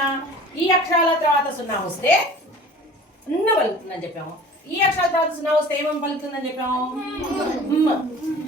సున్నానా? ఈ అక్షరాల తర్వాత సున్నా వస్తే న్న పలుకుతుందని చెప్పాము. ఈ అక్షరాల తర్వాత సున్నా వస్తే ఏమేమి పలుకుతుందని చెప్పాము?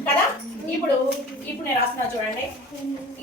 కదా. ఇప్పుడు నేను రాస్తున్నా చూడండి.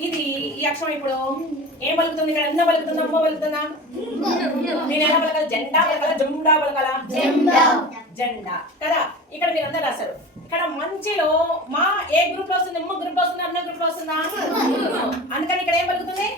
ఇది ఈ అక్షరం ఇప్పుడు ఏం పలుకుతుంది? ఇక్కడ ఎన్న పలుకుతుందా, అమ్మ పలుకుతుందా? నేను ఎలా పలకాలి? జెండా పలకాల, జెండా పలకాల? జెండా కదా. ఇక్కడ మీరు అందరు రాశారు. ఇక్కడ మంచిలో మా ఏ గ్రూప్ లో వస్తుంది? అమ్మ గ్రూప్ లో వస్తుంది, అన్న గ్రూప్ లో వస్తుందా? అందుకని ఇక్కడ ఏం పలుకుతుంది?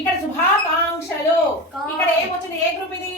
ఇక్కడ శుభాకాంక్షలు. ఇక్కడ ఏమొచ్చింది? ఏ గ్రూప్ ఇది?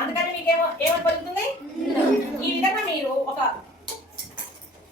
అందుకని మీకు ఏమని పలుకుతుంది? ఈ విధంగా మీరు ఒక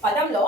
పదంలో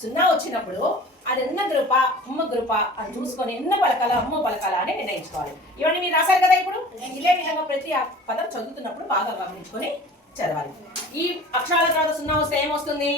సున్నా వచ్చినప్పుడు అది ఎన్న గ్రూపా, అమ్మ గ్రూపా అని చూసుకొని ఎన్న పలకాల, అమ్మ పలకాల అని నిర్ణయించుకోవాలి. ఇవన్నీ మీరు రాశారు కదా. ఇప్పుడు ఇదే విధంగా ప్రతి పదం చదువుతున్నప్పుడు బాగా గమనించుకొని చదవాలి. ఈ అక్షరాల తర్వాత సున్నా వస్తే ఏమొస్తుంది?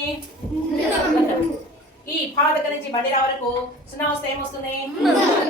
ఈ పా దగ్గర నుంచి బండిరా వరకు సున్నా వస్తే ఏమొస్తుంది?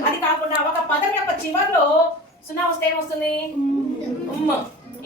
అది కాకుండా ఒక పదం యొక్క చివర్లో సున్నా వస్తే ఏమొస్తుంది?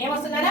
ఏమొస్తుందా?